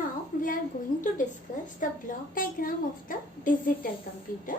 Now we are going to discuss the block diagram of the digital computer.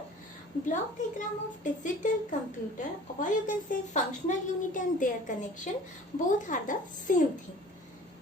Block diagram of digital computer, or you can say functional unit and their connection, both are the same thing.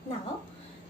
Now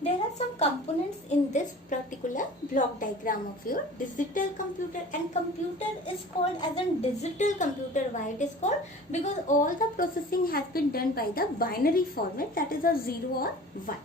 there are some components in this particular block diagram of your digital computer, and computer is called as a digital computer. Why it is called? Because all the processing has been done by the binary format, that is a 0 or 1.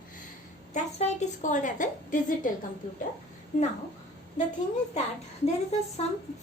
That's why it is called as a digital computer. Now the thing is that there is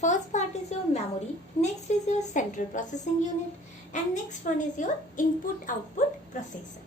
first part is your memory, next is your central processing unit, and next one is your input output processor.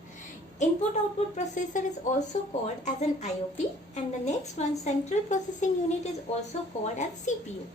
Input output processor is also called as an IOP, and the next one, central processing unit, is also called as CPU.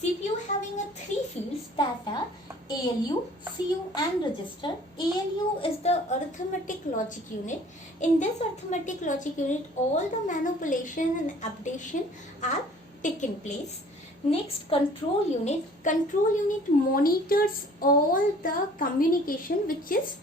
CPU having three fields, that are ALU, CU and register. ALU is the arithmetic logic unit. In this arithmetic logic unit, all the manipulation and updation are taken place. Next, control unit. Control unit monitors all the communication which is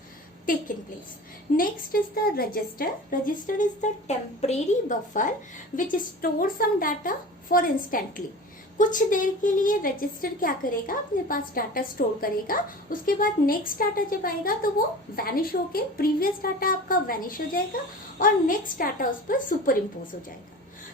taken place. Next is the register. Register is the temporary buffer which stores some data for instantly. कुछ देर के लिए register क्या करेगा, अपने पास data store करेगा, उसके बाद next data जब आएगा तो वो वैनिश होके प्रीवियस डाटा आपका वैनिश हो जाएगा और नेक्स्ट डाटा उस पर सुपर इम्पोज हो जाएगा.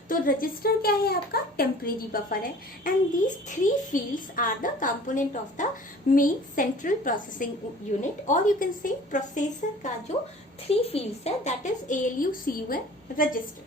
तो रजिस्टर क्या है, आपका टेम्परेरी बफर है. And these three fields are the component of the main central processing unit, और यू कैन से प्रोसेसर का जो थ्री फील्ड्स है, that is ALU, CU and register.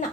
Now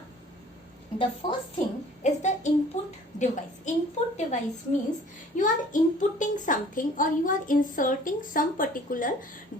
the first thing is the input device. Input device means you are inputting something or you are inserting some particular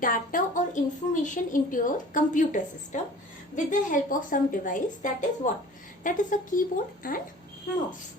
data or information into your computer system with the help of some device. That is what? That is a keyboard and mouse.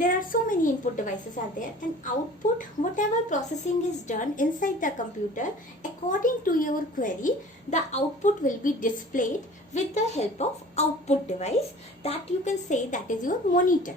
There are so many input devices are there, and output, whatever processing is done inside the computer, according to your query, the output will be displayed with the help of output device, that you can say that is your monitor.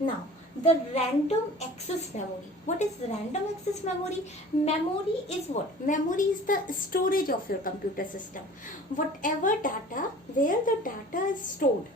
Now, the random access memory. What is random access memory? Memory is what? Memory is the storage of your computer system. Whatever data, where the data is stored,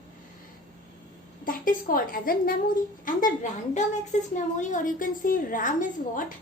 that is called as a memory. And the random access memory, or you can say RAM, is what?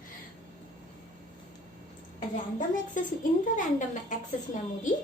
Random access. In the random access memory,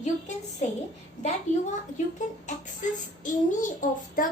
you can say that you can access any of the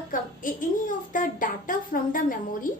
data from the memory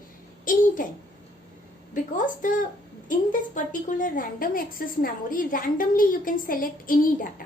anytime, because in this particular random access memory, randomly you can select any data.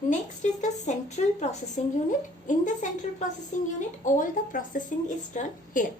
Next is the central processing unit. In the central processing unit, all the processing is done here.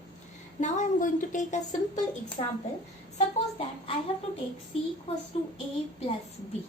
Now I am going to take a simple example. Suppose that I have to take C equals to A plus B.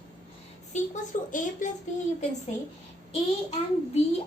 C equals to A plus B, you can say A and B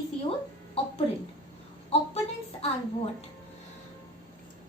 is your operand. Operands are what?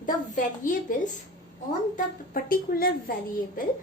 The variables on the particular variable.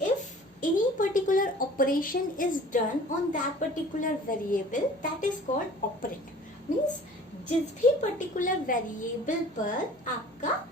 If any particular operation is done on that particular variable, that is called operand. Means जिस भी particular variable पर आपका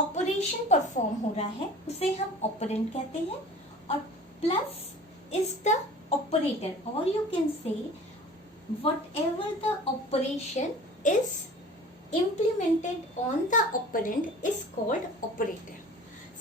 operation perform हो रहा है उसे हम operand कहते हैं, और प्लस इज द ऑपरेटर, और यू कैन से whatever the operation is implemented on the operand is called operator.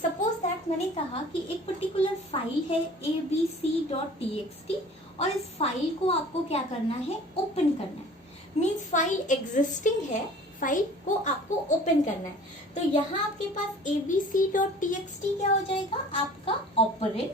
Suppose that मैंने कहा कि एक पर्टिकुलर फाइल है abc.txt, और इस फाइल को आपको क्या करना है, ओपन करना है. मीन्स फाइल एग्जिस्टिंग है, फाइल को आपको ओपन करना है. तो यहाँ आपके पास abc.txt क्या हो जाएगा, आपका ऑपरेंड,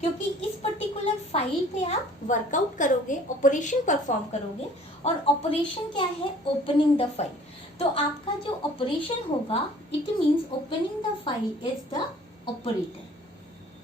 क्योंकि इस पर्टिकुलर फाइल पे आप वर्कआउट करोगे, ऑपरेशन परफॉर्म करोगे, और ऑपरेशन क्या है, ओपनिंग द फाइल. तो आपका जो ऑपरेशन होगा, it means opening the file is the operator.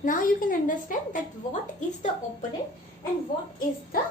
Now you can understand that what is the operand and what is the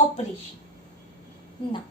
operation. Now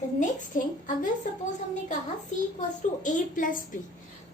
the next thing, अगर suppose हमने कहा C equals to A plus B,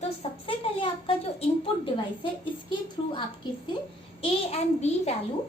तो सबसे पहले आपका जो input device है, इसके थ्रू आपके से A and B value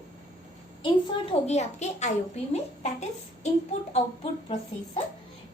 insert होगी आपके IOP में, that is input output processor.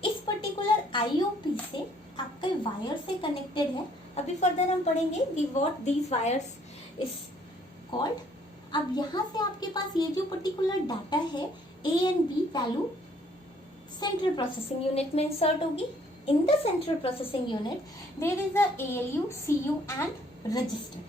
इस पर्टिकुलर IOP से आपके वायर से कनेक्टेड है. अभी फर्दर हम पढ़ेंगे what these wires is called, अब यहाँ से आपके पास ये जो पर्टिकुलर डाटा है A and B value central processing unit में इंसर्ट होगी. In the central processing unit there is a ALU, CU and register.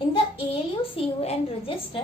In the ALU, CU and register,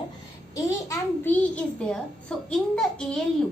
A and B is there. So in the ALU,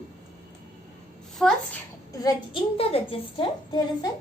first in the register there is a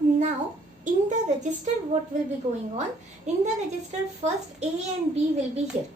now in the register what will be going on? In the register first A and B will be here.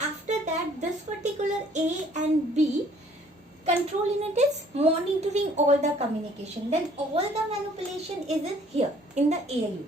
After that this particular A and B control unit is monitoring all the communication. Then all the manipulation is in here in the ALU.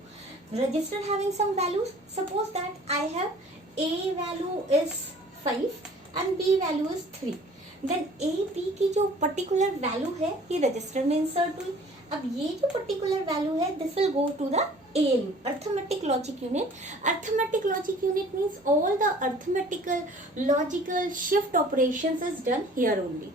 Register having some values. Suppose that I have A value is 5 and B value is 3. Then A B की जो particular value है ये register में insert हुई. अब ये जो particular value है this will go to the ALU, arithmetic logic unit. Arithmetic logic unit means all the arithmetical logical shift operations is done here only.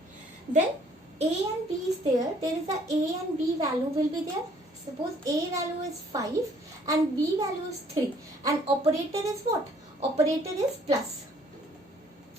Then A and B is there. There is a A and B value will be there. Suppose A value is 5 and B value is 3 and operator is what? Operator is plus.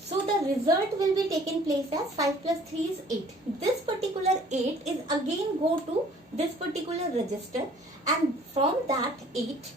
So the result will be taken place as 5 plus 3 is 8. This particular 8 is again go to this particular register and from that 8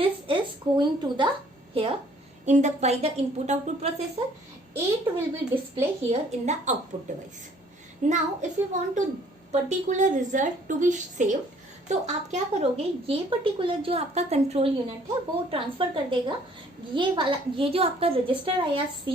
this is going to the here in the by the input output processor. 8 will be display here in the output device. Now if you want to particular result to be saved तो आप क्या करोगे, ये particular जो आपका control unit है वो transfer कर देगा ये वाला, ये जो आपका रजिस्टर आया C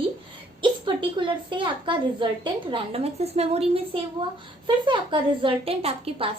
इस पर्टिकुलर से आपका रिजल्टेंट रैंडम एक्सेस मेमोरी में सेव हुआ. फिर से आपका रिजल्टेंट आपके पास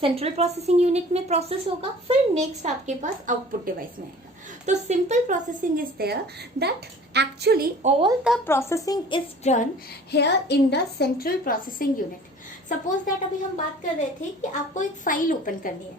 सेंट्रल प्रोसेसिंग यूनिट में प्रोसेस होगा. फिर नेक्स्ट आपके पास आउटपुट डिवाइस में आएगा. तो simple processing is there that actually all the processing is done here in the central processing unit. Suppose that अभी हम बात कर रहे थे कि आपको एक फाइल ओपन करनी है.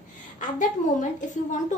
At that moment if you want to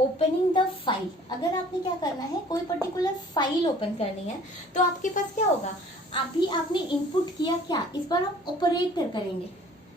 opening the file, अगर आपने क्या करना है कोई पर्टिकुलर फाइल ओपन करनी है तो आपके पास क्या होगा, अभी आपने इनपुट किया क्या, इस बार आप ऑपरेटर करेंगे.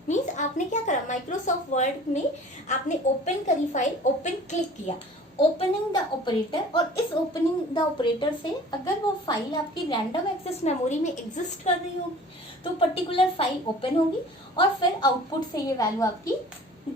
मीन्स आपने क्या करा, माइक्रोसॉफ्ट वर्ड में आपने ओपन करी फाइल, ओपन क्लिक किया, ओपनिंग द ऑपरेटर, और इस ओपनिंग द ऑपरेटर से अगर वो फाइल आपकी रैंडम एक्सेस मेमोरी में एग्जिस्ट कर रही होगी तो पर्टिकुलर फाइल ओपन होगी और फिर आउटपुट से ये वैल्यू आपकी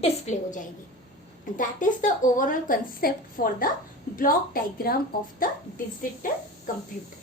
डिस्प्ले हो जाएगी. That is the overall concept for the block diagram of the digital computer.